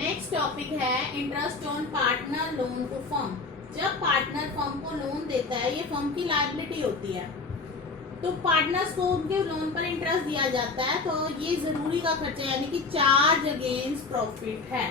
Next topic है interest on partner loan to firm. जब partner firm को loan देता है, ये फर्म की लायबिलिटी होती है, तो पार्टनर्स को उनके लोन पर इंटरेस्ट दिया जाता है। तो ये जरूरी का खर्चा यानी कि चार्ज अगेंस्ट प्रॉफिट है।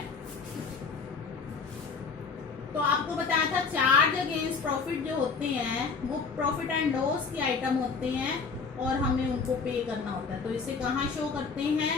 तो आपको बताया था चार्ज अगेंस्ट प्रॉफिट जो होते हैं वो प्रॉफिट एंड लॉस की आइटम होते हैं और हमें उनको पे करना होता है। तो इसे कहाँ शो करते हैं?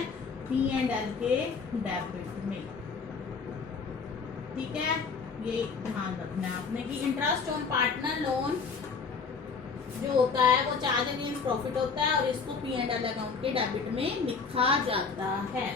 P&L के डेबिट में। ठीक है, ये ध्यान रखना है आपने कि इंटरेस्ट ऑन पार्टनर लोन जो होता है वो चार्ज अगेंस्ट प्रॉफिट होता है और इसको P&L अकाउंट के डेबिट में लिखा जाता है।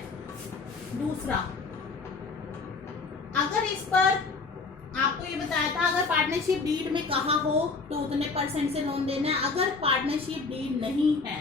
दूसरा, अगर इस पर आपको ये बताया था अगर पार्टनरशिप डीड में कहा हो तो उतने % से लोन देना है। अगर पार्टनरशिप डीड नहीं है,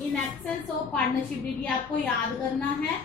in absence of partnership deed, ये आपको याद करना है,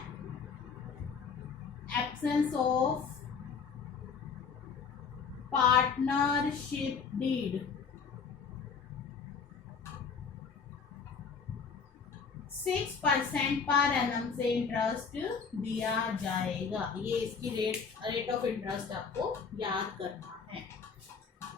absence of partnership deed 6% per annum से इंटरेस्ट दिया जाएगा। ये इसकी रेट ऑफ इंटरेस्ट आपको याद करना है।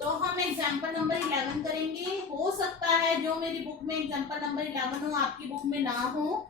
तो हम एग्जांपल नंबर 11 करेंगे। हो सकता है जो मेरी बुक में एग्जांपल नंबर 11 हो आपकी बुक में ना हो,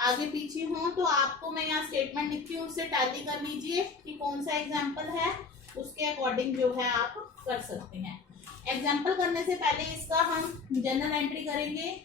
आगे पीछे हो, तो आपको मैं यहाँ स्टेटमेंट लिखी हूँ उससे टैली कर लीजिए कि कौन सा एग्जाम्पल है, उसके अकॉर्डिंग जो है आप कर सकते हैं। एग्जाम्पल करने से पहले इसका हम जर्नल एंट्री करेंगे।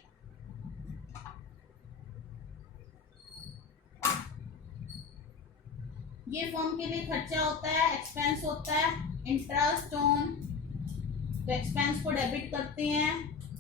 ये फर्म के लिए खर्चा होता है, एक्सपेंस होता है। इंटरेस्ट ऑन, तो एक्सपेंस को डेबिट करते हैं।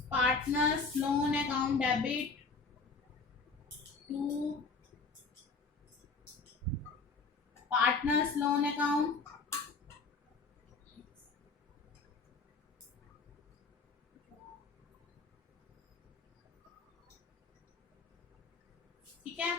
Partners loan account debit to partners loan account. ठीक है,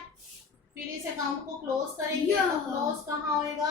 फिर इस अकाउंट को क्लोज करेंगे। तो क्लोज कहाँ होएगा?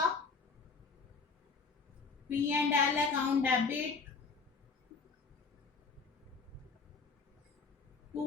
P&L account debit to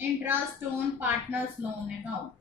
interest on partners loan account.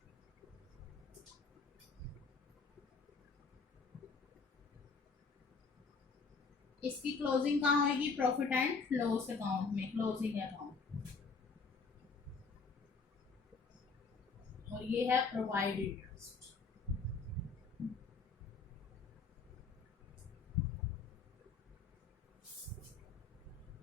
इसकी क्लोजिंग कहाँ होगी? प्रॉफिट एंड लॉस अकाउंट में, क्लोजिंग अकाउंट। और ये है प्रोवाइडेड।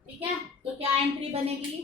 ठीक है, तो क्या एंट्री बनेगी?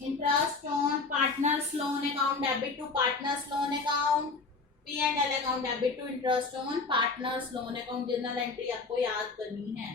Interest on partners loan account debit to partners loan account. P&L account debit to interest on partners loan account. Journal entry आपको याद करनी है।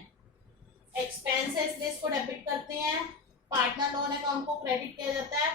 एक्सपेंसेस लिस्ट को डेबिट करते हैं, पार्टनर लोन अकाउंट को क्रेडिट किया जाता है।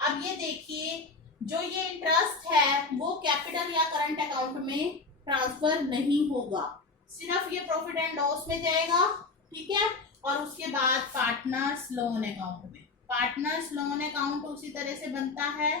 अब ये देखिए, जो ये इंटरेस्ट है वो कैपिटल या करंट अकाउंट में ट्रांसफर नहीं होगा, सिर्फ ये प्रॉफिट एंड लॉस में जाएगा। ठीक है, और उसके बाद पार्टनर्स लोन अकाउंट में। पार्टनर्स लोन अकाउंट उसी तरह से बनता है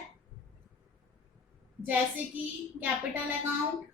जैसे कि capital account,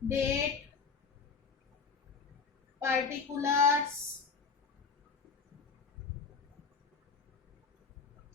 date, particulars,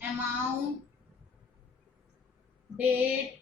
amount, date,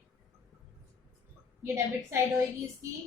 ये डेबिट साइड होगी इसकी,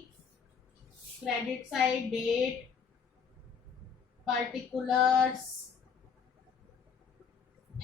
credit side, date, particulars,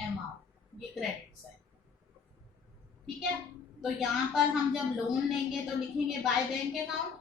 amount, ये क्रेडिट साइड। ठीक है, तो यहाँ पर हम जब लोन लेंगे तो लिखेंगे बाय बैंक अकाउंट,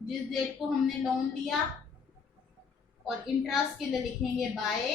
जिस डेट को हमने लोन लिया, और इंटरेस्ट के लिए लिखेंगे बाय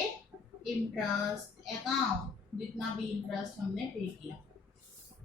इंटरेस्ट अकाउंट, जितना भी इंटरेस्ट हमने पे किया।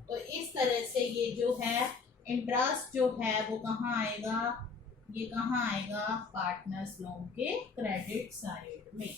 तो इस तरह से ये जो है इंटरेस्ट जो है वो कहाँ आएगा? ये कहाँ आएगा? पार्टनर्स लोन के क्रेडिट साइड में।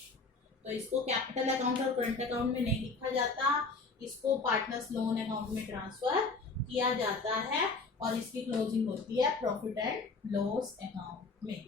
तो इसको कैपिटल अकाउंट और करंट अकाउंट में नहीं लिखा जाता, इसको पार्टनर्स लोन अकाउंट में ट्रांसफर किया जाता है और इसकी क्लोजिंग होती है प्रॉफिट एंड लॉस अकाउंट में।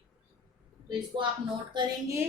तो इसको आप नोट करेंगे।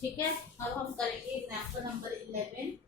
ठीक है, अब हम करेंगे एग्जाम्पल नंबर 11।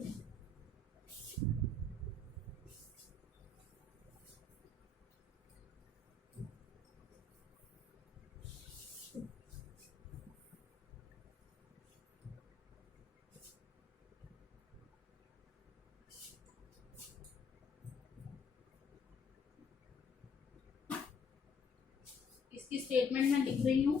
इसकी स्टेटमेंट मैं लिख रही हूँ।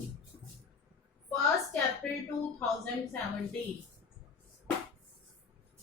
1 अप्रैल 2017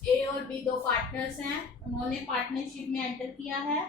ए और बी दो पार्टनर्स हैं, उन्होंने पार्टनरशिप में एंटर किया है।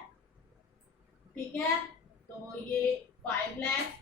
ठीक है, तो ये 5 लाख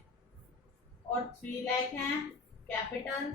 और 3 लाख है कैपिटल।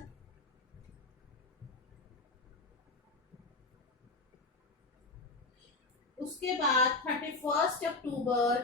उसके बाद 31 अक्टूबर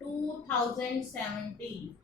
2017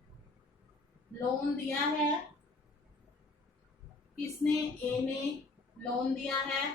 लोन दिया है। किसने? ए ने लोन दिया है।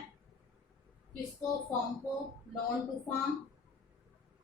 किसको? फर्म को। लोन टू फर्म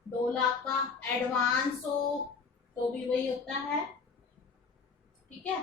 2 लाख का। एडवांस हो तो भी वही होता है। ठीक है,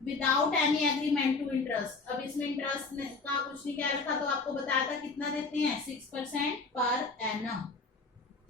without any agreement to interest. अब इसमें इंटरेस्ट का कुछ नहीं कह रखा, तो आपको बताया था कितना देते हैं, 6% पर एनम।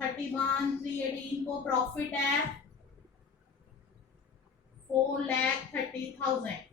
31,318 को प्रॉफिट है 4,30,000।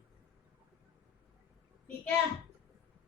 ठीक है,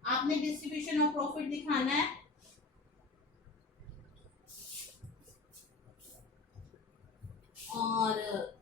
आपने डिस्ट्रीब्यूशन ऑफ प्रॉफिट दिखाना है। और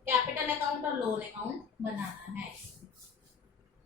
कैपिटल अकाउंट और लोन अकाउंट बनाना है।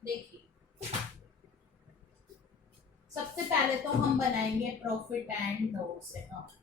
देखिए, सबसे पहले तो हम बनाएंगे प्रॉफिट एंड लॉस अकाउंट।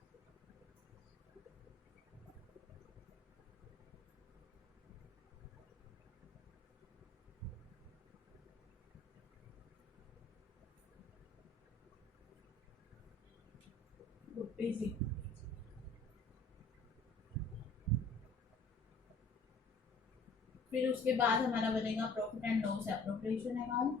फिर उसके बाद हमारा बनेगा profit and loss appropriation account.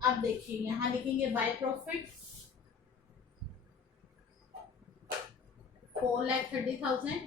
अब देखिए, यहाँ लिखेंगे by profit 4,30,000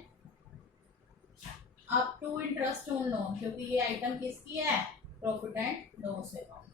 up to interest on loan, क्योंकि ये आइटम किसकी है, प्रॉफिट एंड लॉस अकाउंट।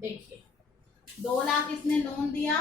देखिए, 2 लाख इसने लोन दिया,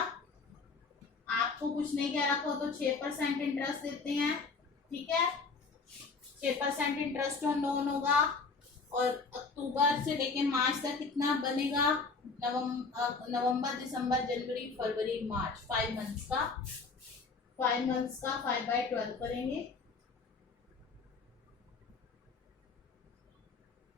आपको कुछ नहीं कह रखा हो तो 6% इंटरेस्ट देते हैं। ठीक है, 6% इंटरेस्ट ऑन लोन होगा। और अक्टूबर से लेके मार्च तक कितना बनेगा, नवंबर, दिसंबर, जनवरी, फरवरी, मार्च, 5 मंथ्स का। 5 मंथ्स का 5/12 करेंगे।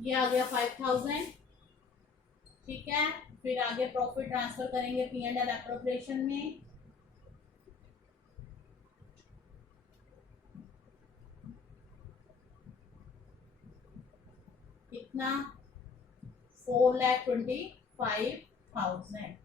ये आ गया 5,000। ठीक है, फिर आगे प्रॉफिट ट्रांसफर करेंगे P&L एप्रोप्रिएशन में। कितना? 4,25,000।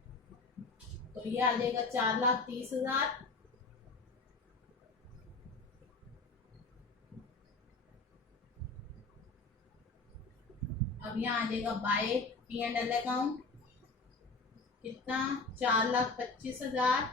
तो ये आ जाएगा 4,30,000। अब यहाँ आ जाएगा बाय P&L अकाउंट। कितना? 4,25,000।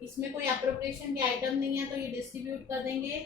इसमें कोई अप्रोप्रिएशन की आइटम नहीं है, तो ये डिस्ट्रीब्यूट कर देंगे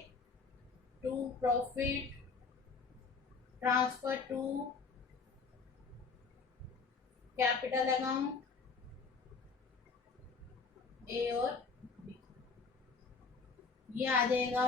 to profit transfer to capital account A और बी। ये आ जाएगा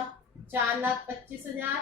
4,25,000।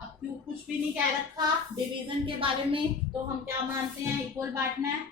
अब क्यों कुछ भी नहीं कह रखा डिवीजन के बारे में, तो हम क्या मानते हैं, इक्वल बांटना है।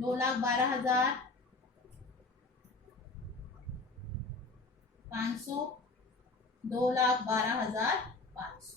2,12,500, 2,12,500,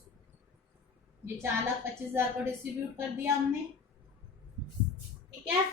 ये 4,25,000 को डिस्ट्रीब्यूट कर दिया हमने। ठीक है,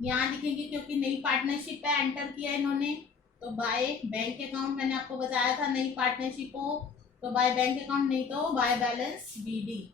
यहाँ लिखेंगे क्योंकि नई पार्टनरशिप है, एंटर किया इन्होंने, तो बाय बैंक अकाउंट, मैंने आपको बताया था नई पार्टनरशिप हो तो बाय बैंक अकाउंट, नहीं तो बाय बैलेंस बीडी।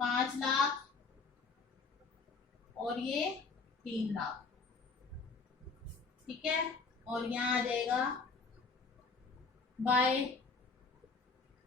5 लाख और ये 3 लाख। ठीक है, और यहाँ आ जाएगा by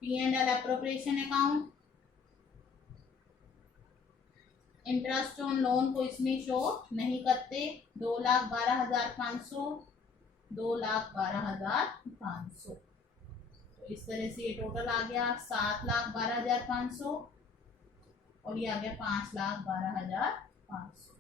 P&L appropriation account. Interest on loan को इसमें शो नहीं करते। 2,12,500, 2,12,500, तो इस तरह से ये टोटल आ गया 7,12,500 और ये आ गया 5,12,500।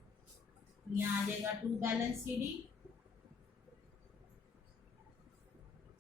यहाँ आ जाएगा टू बैलेंस सीडी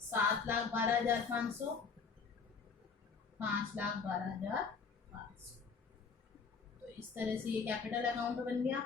7,12,500, 5,12,500। तो इस तरह से ये कैपिटल अकाउंट बन गया।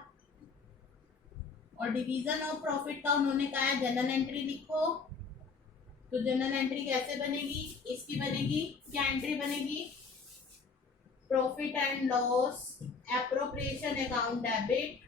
और डिवीजन ऑफ प्रॉफिट का उन्होंने कहा है जनरल एंट्री लिखो। तो जनरल एंट्री कैसे बनेगी, इसकी बनेगी क्या एंट्री बनेगी, profit and loss appropriation account debit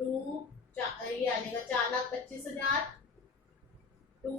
to, ये आ जाएगा 4,25,000 टू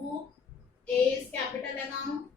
एज कैपिटल अकाउंट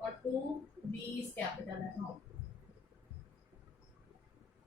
और to B's capital account.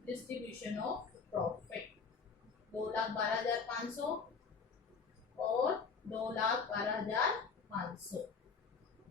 Distribution of profit 2,12,500 और 2,12,500,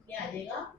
ये आ जाएगा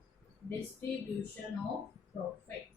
डिस्ट्रीब्यूशन ऑफ प्रॉफिट।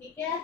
ठीक है,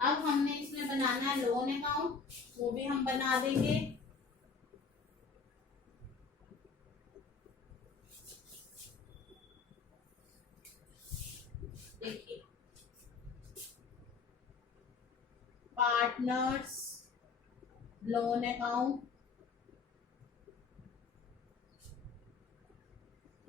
अब हमने इसमें बनाना है लोन अकाउंट, वो भी हम बना देंगे। देखिए, partners loan account,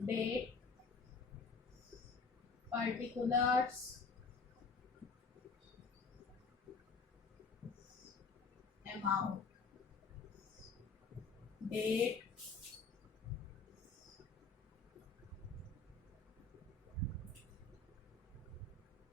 date, particulars, amount, date,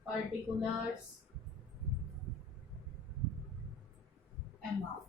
particulars, amount,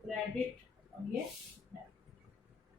credit, और ये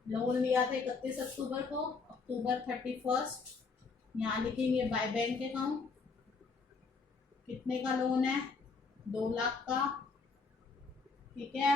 लोन लिया था 31 अक्टूबर को, अक्टूबर 31, यहाँ लिखेंगे बाय बैंक अकाउंट। कितने का लोन है, 2 लाख का। ठीक है,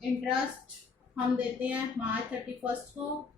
इंटरेस्ट हम देते हैं मार्च 31 को,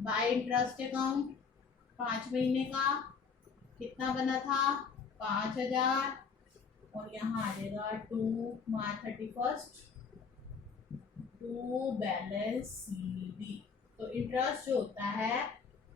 बाय इंटरेस्ट अकाउंट 5 महीने का, कितना बना था 5,000, और यहाँ आ जाएगा to March 31 to balance CD. तो इंटरेस्ट जो होता है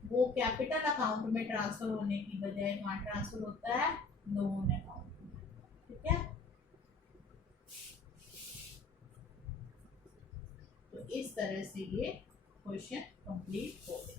वो कैपिटल अकाउंट में ट्रांसफर होने की बजाय वहां ट्रांसफर होता है लोन अकाउंट में। ठीक है, तो इस तरह से ये क्वेश्चन कंप्लीट हो गया।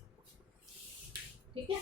ठीक है,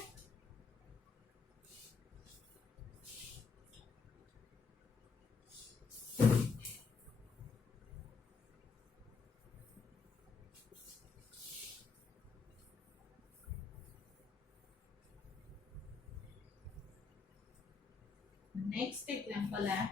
नेक्स्ट एग्जांपल है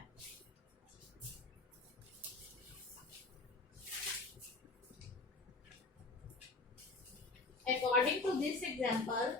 according to this example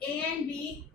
A and B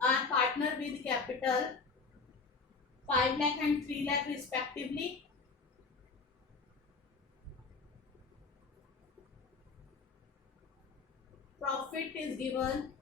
are partner with capital 5 lakh and 3 lakh respectively. Profit is given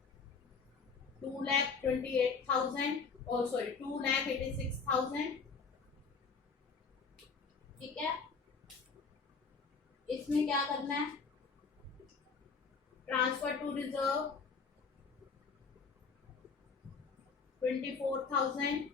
2,28,000, oh sorry 2,86,000. ठीक है, इसमें क्या करना है, transfer to reserve 24,000,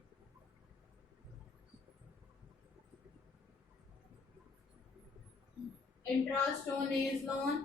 interest on age loan,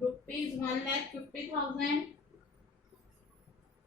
rupees 1,50,000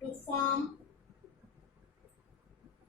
to firm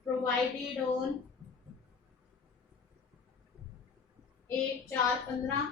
provided on 8/4/15,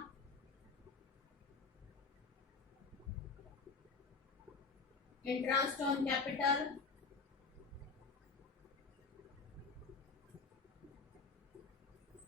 interest on capital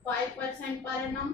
5% per annum,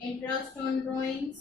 interest on drawings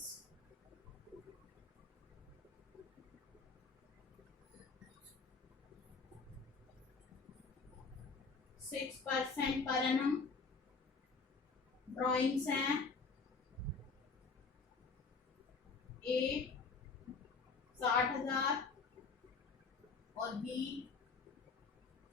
6% per annum, drawings हैं ए 60,000 और B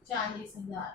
40,000।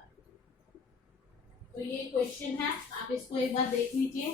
तो ये क्वेश्चन है, आप इसको एक बार देख लीजिए।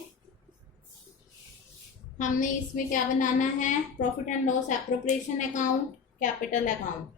हमने इसमें क्या बनाना है, profit and loss appropriation account, capital account,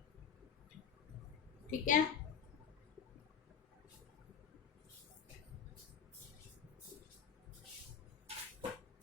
ठीक है।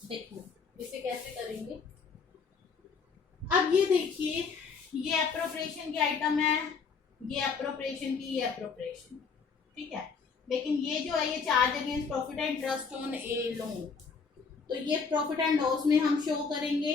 देखो इसे कैसे करेंगे। अब ये देखिए, ये एप्रोप्रिएशन की आइटम है, ये एप्रोप्रिएशन की, ये एप्रोप्रिएशन, ठीक है। लेकिन ये जो है ये charge against profit and trust on A loan, तो ये प्रॉफिट एंड लॉस में हम शो करेंगे,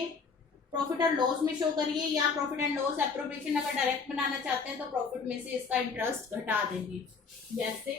प्रॉफिट एंड लॉस में शो करिए, या प्रॉफिट एंड लॉस एप्रोप्रिएशन अगर डायरेक्ट बनाना चाहते हैं तो प्रॉफिट में से इसका इंटरेस्ट घटा देंगे। जैसे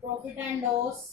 profit and loss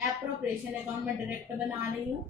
appropriation account में डायरेक्ट बना रही हूँ।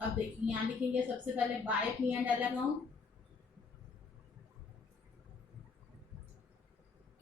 अब देखिए यहाँ लिखेंगे सबसे पहले by P and L account,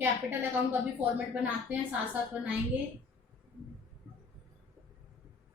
capital account का भी फॉर्मेट बनाते हैं, साथ साथ बनाएंगे।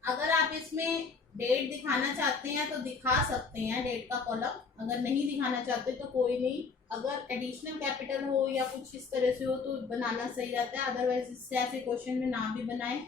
अगर आप इसमें डेट दिखाना चाहते हैं तो दिखा सकते हैं डेट का कॉलम, अगर नहीं दिखाना चाहते तो कोई नहीं। अगर एडिशनल कैपिटल हो या कुछ इस तरह से हो तो बनाना सही रहता है, अदरवाइज इससे ऐसे क्वेश्चन में ना भी बनाए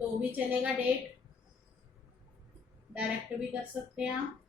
तो भी चलेगा। डेट डायरेक्ट भी कर सकते हैं आप।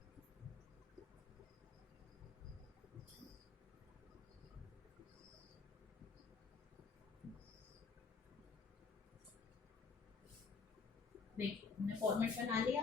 देखिए हमने फॉर्मेट बना लिया।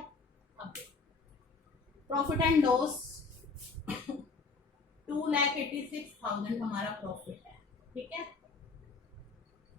अब प्रॉफिट एंड लॉस 2,86,000 हमारा प्रॉफिट है, ठीक है।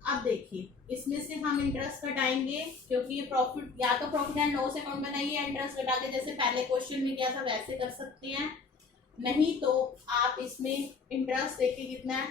अब देखिए इसमें से हम इंटरेस्ट घटाएंगे, क्योंकि ये प्रॉफिट, या तो प्रॉफिट एंड लॉस अकाउंट बनाइए, इंटरेस्ट घटा के जैसे पहले क्वेश्चन में किया था वैसे कर सकते हैं, नहीं तो आप इसमें इंटरेस्ट देखिए कितना है,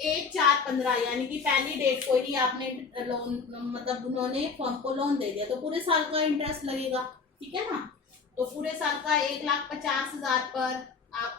1/4/15, यानी कि पहली डेट को ही आपने लोन, मतलब उन्होंने फर्म को लोन दे दिया तो पूरे साल का इंटरेस्ट लगेगा, ठीक है ना। तो पूरे साल का 1,50,000 पर आप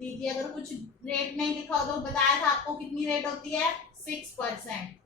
दीजिए। अगर कुछ रेट नहीं लिखा हो तो बताया था आपको कितनी रेट होती है, 6%,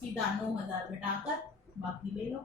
सीधा 9,000 घटाकर बाकी ले लो।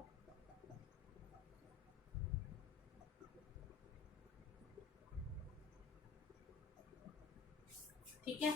ठीक है।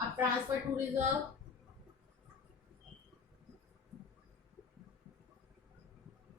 अब ट्रांसफर टू रिजर्व,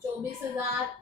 ₹24,000,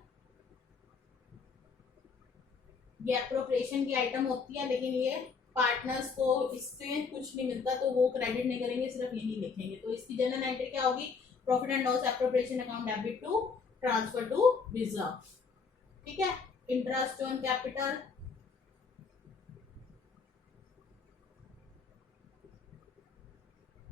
ये अप्रोप्रिएशन की आइटम होती है, लेकिन ये पार्टनर्स को इससे कुछ नहीं मिलता तो वो क्रेडिट नहीं करेंगे, सिर्फ यही लिखेंगे। तो इसकी जनरल एंट्री क्या होगी, profit and loss appropriation account debit to transfer to reserve, ठीक है। इंटरेस्ट ऑन कैपिटल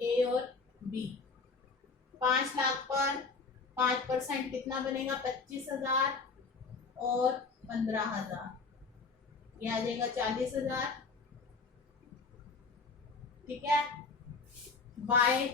ए और बी, 5 लाख पर 5% कितना बनेगा, 25,000 और 15,000, ये आ जाएगा 40,000, ठीक है। Bye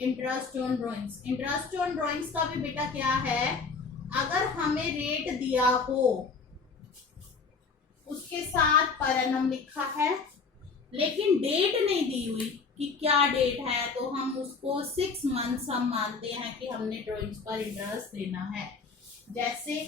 interest on drawings. Interest on drawings का भी बेटा क्या है, अगर हमें रेट दिया हो उसके साथ पर एनम लिखा है लेकिन डेट नहीं दी हुई कि क्या डेट है, तो हम उसको 6 मंथ्स हम मानते हैं कि हमने ड्रॉइंग्स पर इंटरेस्ट देना है। जैसे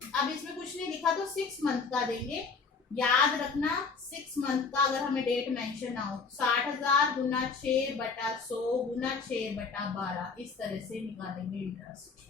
अब इसमें कुछ नहीं लिखा तो 6 मंथ का देंगे। याद रखना 6 मंथ का अगर हमें डेट मेंशन ना हो, 60,000 गुना 6 बटा 100 गुना 6 बटा 12 इस तरह से निकालेंगे इंटरेस्ट।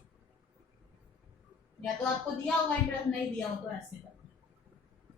या तो आपको दिया होगा इंटरेस्ट, नहीं दिया हो तो ऐसे कर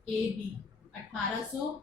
ए बी 1800,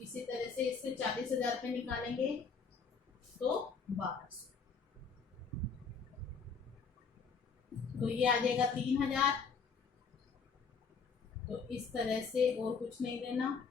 इसी तरह से इससे 40,000 पे निकालेंगे तो 1200, तो ये आ जाएगा 3,000। तो इस तरह से और कुछ नहीं देना,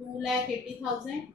2,80,000।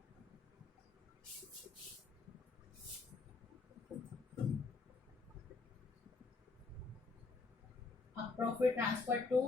अब profit transfer to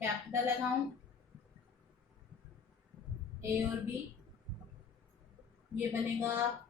capital account A और बी, ये बनेगा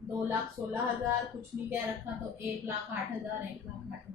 2,16,000, कुछ नहीं क्या रखा तो 1,08,000, 1,08,000।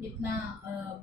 कितना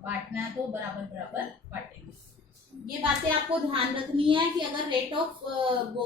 बांटना है तो बराबर बराबर बांटेंगे। ये बातें आपको ध्यान रखनी है कि अगर रेट ऑफ वो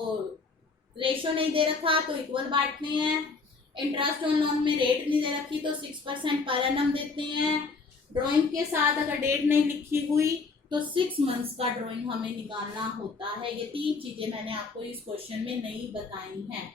रेशो नहीं दे रखा तो इक्वल बांटने हैं, इंटरेस्ट ऑन लोन में रेट नहीं दे रखी तो 6% पर एनम देते हैं, ड्राइंग के साथ अगर डेट नहीं लिखी हुई तो 6 मंथ्स का ड्राइंग हमें निकालना होता है। ये 3 चीजें मैंने आपको इस क्वेश्चन में नहीं बताई हैं।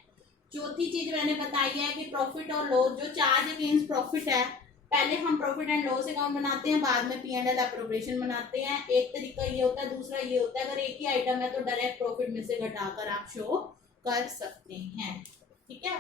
चौथी चीज मैंने बताई है कि प्रॉफिट और लॉस, जो चार्ज अगेंस्ट प्रॉफिट है, पहले हम प्रॉफिट एंड लॉस अकाउंट बनाते हैं, बाद में P&L एप्रोप्रिएशन बनाते हैं। एक तरीका ये होता है, दूसरा ये होता है अगर एक ही आइटम है तो डायरेक्ट प्रॉफिट में से घटाकर आप शो कर सकते हैं। ठीक है,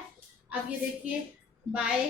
अब ये देखिए बाय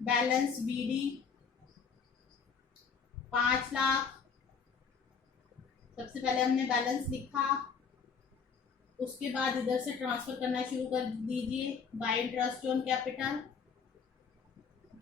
बैलेंस BD 5 लाख। सबसे पहले हमने बैलेंस लिखा, उसके बाद इधर से ट्रांसफर करना शुरू कर दीजिए। बाय इंटरेस्ट ऑन कैपिटल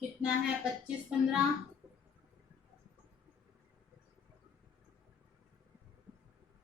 कितना है 25-15,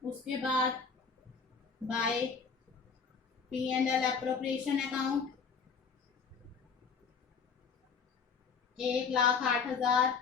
उसके बाद बाय P&L एप्रोप्रिएशन अकाउंट 1,08,000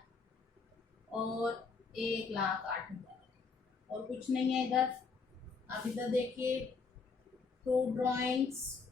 और 1,08,000 और कुछ नहीं है इधर। अब इधर देखिए टू ड्राइंग्स,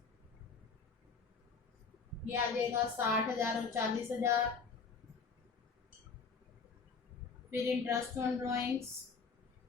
ये आ जाएगा 60,000 और 40,000। फिर इंटरेस्ट ऑन ड्राइंग्स,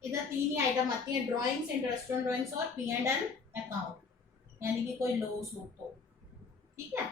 इधर 3 ही आइटम आती है, ड्राइंग्स, इंटरेस्ट ऑन ड्राइंग्स और P&L अकाउंट, यानी कि कोई लॉस हो तो। ठीक है,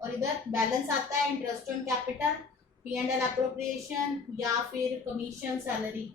और इधर बैलेंस आता है interest on capital, P&L appropriation या फिर commission salary.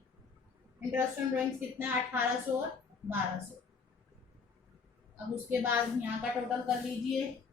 Interest on drawings कितना है 1,800 और 1,200। अब उसके बाद यहाँ का टोटल कर लीजिए,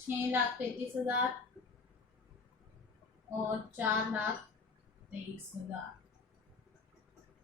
$6,33,000 और 4,23,000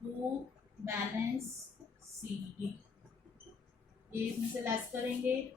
टू बैलेंस CD। ये इसमें से लेस करेंगे,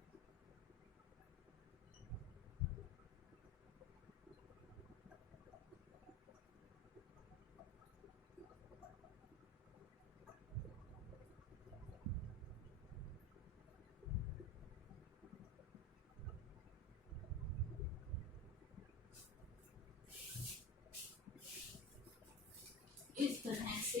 इस तरह से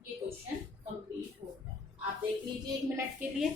ये क्वेश्चन कंप्लीट हो गया। आप देख लीजिए 1 मिनट के लिए।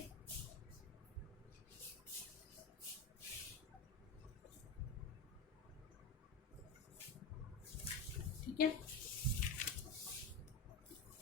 ठीक है,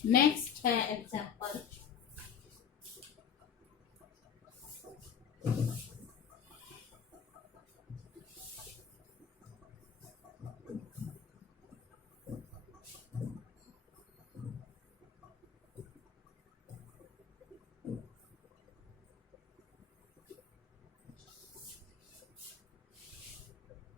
नेक्स्ट है एग्जाम्पल।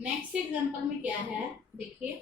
नेक्स्ट एग्जांपल में क्या है देखिए,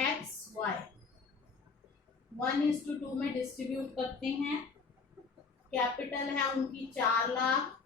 एक्स वाई 1:2 में डिस्ट्रीब्यूट करते हैं। कैपिटल है उनकी 4 लाख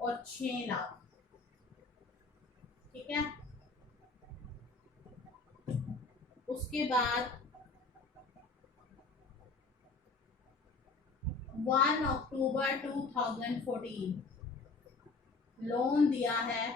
और 6 लाख, ठीक है। उसके बाद 1 अक्टूबर 2014 लोन दिया है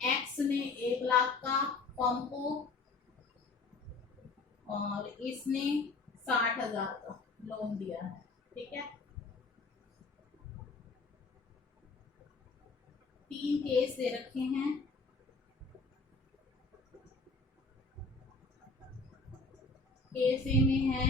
एक्स ने 1 लाख का फर्म को, और इसने 60,000 का लोन दिया है, ठीक है। 3 केस दे रखे हैं। केस ए में है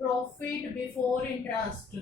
प्रॉफिट बिफोर इंटरेस्ट,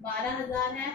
12,000 है।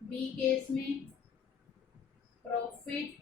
बी केस में प्रॉफिट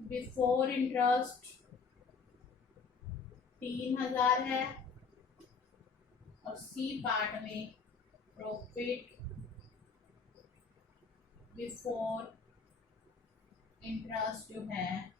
बिफोर इंटरेस्ट 3,000 है। और सी पार्ट में प्रॉफिट बिफोर इंटरेस्ट जो है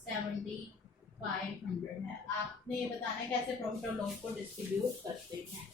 7,500 है। आपने ये बताना है कैसे प्रॉफिट और लॉस को डिस्ट्रीब्यूट करते हैं।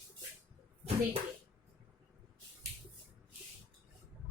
देखिए,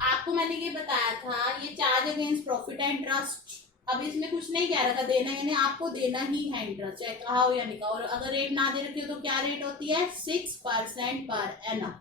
आपको मैंने ये बताया था, ये charge against profit and interest. अब इसमें कुछ नहीं कह रखा देना, यानी आपको देना ही है इंटरेस्ट, चाहे कहा हो या नहीं कहा। और अगर रेट ना दे रखी हो तो क्या रेट होती है, 6% पर एनम।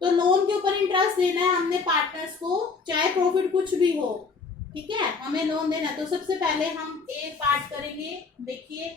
तो लोन के ऊपर इंटरेस्ट देना है हमने पार्टनर्स को, चाहे प्रॉफिट कुछ भी हो, ठीक है। हमें लोन देना है। तो सबसे पहले हम एक पार्ट करेंगे, देखिए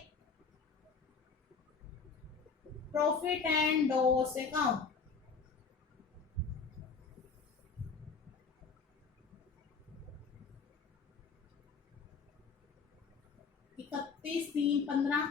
प्रॉफिट एंड लॉस अकाउंट। इकतीस 3/15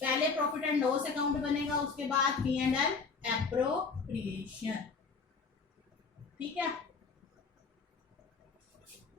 पहले प्रॉफिट एंड लॉस अकाउंट बनेगा, उसके बाद P&L एप्रोप्रिएशन, ठीक है।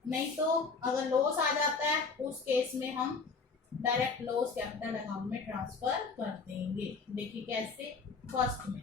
नहीं तो अगर लॉस आ जाता है उस केस में हम डायरेक्ट लॉस कैपिटल अकाउंट में ट्रांसफर कर देंगे। देखिए कैसे, फर्स्ट में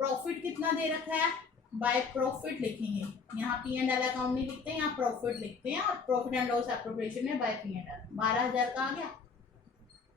प्रॉफिट कितना दे रखा है, बाय प्रॉफिट लिखेंगे। यहाँ P&L अकाउंट नहीं लिखते, यहाँ प्रॉफिट लिखते हैं। और प्रॉफिट एंड लॉस एप्रोप्रिएशन में बाय P&L 12,000 का आ गया,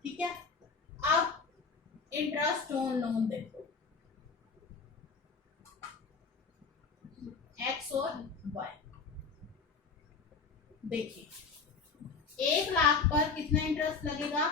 ठीक है। अब इंटरेस्ट ऑन लोन देखो, एक्स और वाई। देखिए 1 लाख पर कितना इंटरेस्ट लगेगा,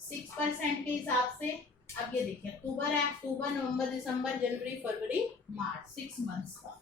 6% के हिसाब से। अब ये देखिए अक्टूबर है, अक्टूबर नवंबर दिसंबर जनवरी फरवरी मार्च, 6 मंथ्स का।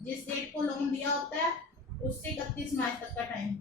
जिस डेट को लोन दिया होता है उससे 31 मार्च तक का टाइम,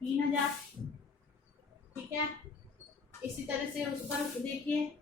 3,000, ठीक है। इसी तरह से उस पर देखिए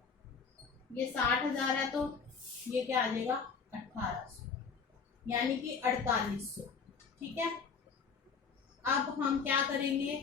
ये 60,000 है, तो ये क्या आ जाएगा 1,800, यानी कि 4,800, ठीक है। अब हम क्या करेंगे,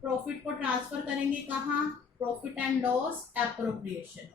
प्रॉफिट को ट्रांसफर करेंगे कहाँ, profit and loss appropriation,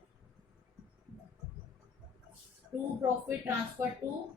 to profit transfer to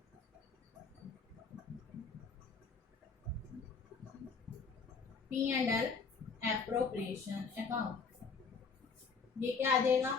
P&L appropriation account. ये क्या आ जाएगा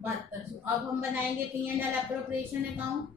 7200। अब हम बनाएंगे P&L appropriation account.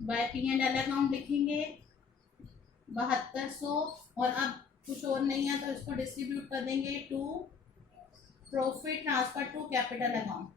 Bye P&L account लिखेंगे 7200। और अब कुछ और नहीं है तो इसको डिस्ट्रीब्यूट कर देंगे to profit transfer to capital account.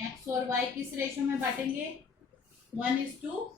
X और वाई किस रेशो में बांटेंगे, 1:2।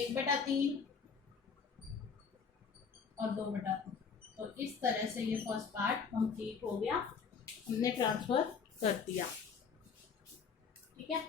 1/3 और 2/2। तो इस तरह से ये फर्स्ट पार्ट कंप्लीट हो गया, हमने ट्रांसफर कर दिया। ठीक है,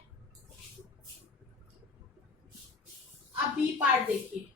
अब बी पार्ट देखिए।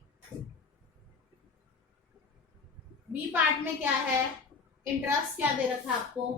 बी पार्ट में क्या है, इंटरेस्ट क्या दे रखा है आपको,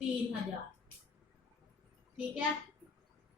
3000। ठीक है,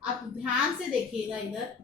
आप ध्यान से देखिएगा इधर,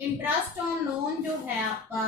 इंटरेस्ट ऑन लोन जो है आपका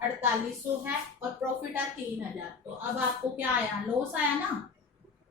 4800 है और प्रॉफिट है 3000। तो अब आपको क्या आया, लॉस आया ना,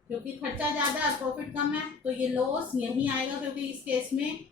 क्योंकि खर्चा ज्यादा है प्रॉफिट कम है, तो ये लॉस यही आएगा, क्योंकि इस केस में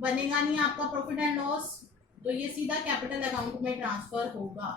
बनेगा नहीं आपका प्रॉफिट एंड लॉस, तो ये सीधा कैपिटल अकाउंट में ट्रांसफर होगा।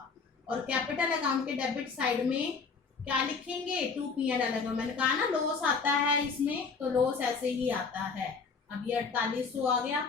और कैपिटल अकाउंट के डेबिट साइड में क्या लिखेंगे, टू P&L अकाउंट। मैंने कहा ना लॉस आता है इसमें, तो लॉस ऐसे ही आता है। अब ये 4800 आ गया,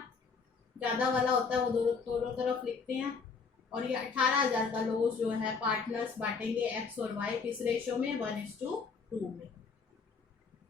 ज्यादा वाला होता है वो दोनों तरफ लिखते हैं। और ये 18000 का लॉस जो है पार्टनर्स बांटेंगे एक्स और वाई किस रेशो में, 1:2 में।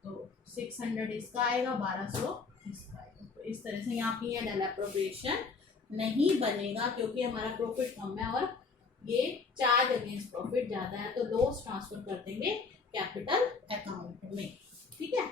तो 600 इसका आएगा, 1200 इसका आएगा। तो इस तरह से यहाँ P&L एप्रोप्रिएशन नहीं बनेगा, क्योंकि हमारा प्रॉफिट कम है और ये चार्ज अगेंस्ट प्रॉफिट ज्यादा है, तो लॉस ट्रांसफर कर देंगे कैपिटल अकाउंट में। ठीक है,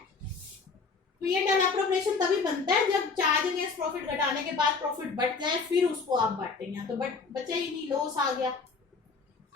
P&L एप्रोप्रिएशन तभी बनता है जब चार्ज अगेंस्ट प्रॉफिट घटाने के बाद प्रॉफिट बढ़ जाए, फिर उसको आप बांटेंगे। तो बचा ही नहीं, लॉस आ गया।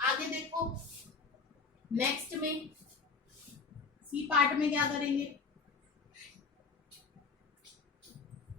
आगे देखो, नेक्स्ट में सी पार्ट में क्या करेंगे,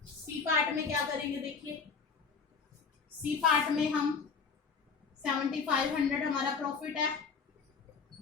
सी पार्ट में क्या करेंगे, देखिए सी पार्ट में हम 7500 हमारा प्रॉफिट है,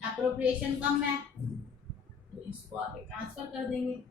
एप्रोप्रिएशन कम है, तो इसको आगे ट्रांसफर कर देंगे।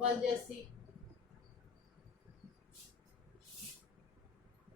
फर्स्ट जैसी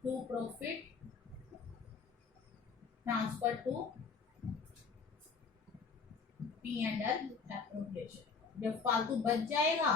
to profit transfer to P&L appropriation. जब फालतू बच जाएगा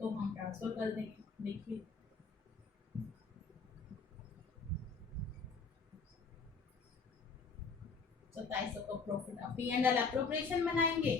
तो हम ट्रांसफर कर देंगे। देखिए तो 2700 का प्रॉफिट, अब P&L एप्रोप्रिएशन बनाएंगे।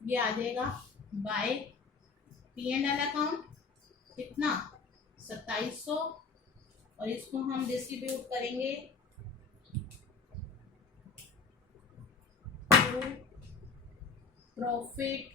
ये आ जाएगा बाय P&L अकाउंट कितना, 2700, और इसको हम डिस्ट्रीब्यूट करेंगे to profit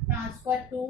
transfer to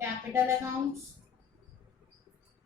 capital accounts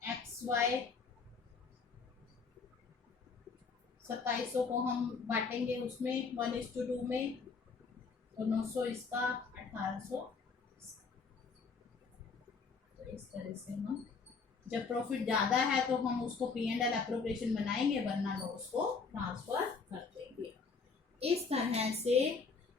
XY। 2700 को हम बांटेंगे उसमें 1:2 में, तो 900 इसका, 1800। तो इस तरह से हम जब प्रॉफिट ज्यादा है तो हम उसको P&L एप्रोप्रिएशन बनाएंगे, वरना लॉस को ट्रांसफर कर देंगे। इस तरह से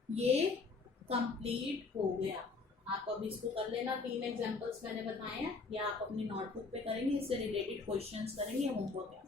ये कंप्लीट हो गया। आप अब इसको कर लेना, 3 एग्जांपल्स मैंने बताए हैं, या आप अपनी नोटबुक पे करेंगे, इससे रिलेटेड क्वेश्चंस करेंगे, होमवर्क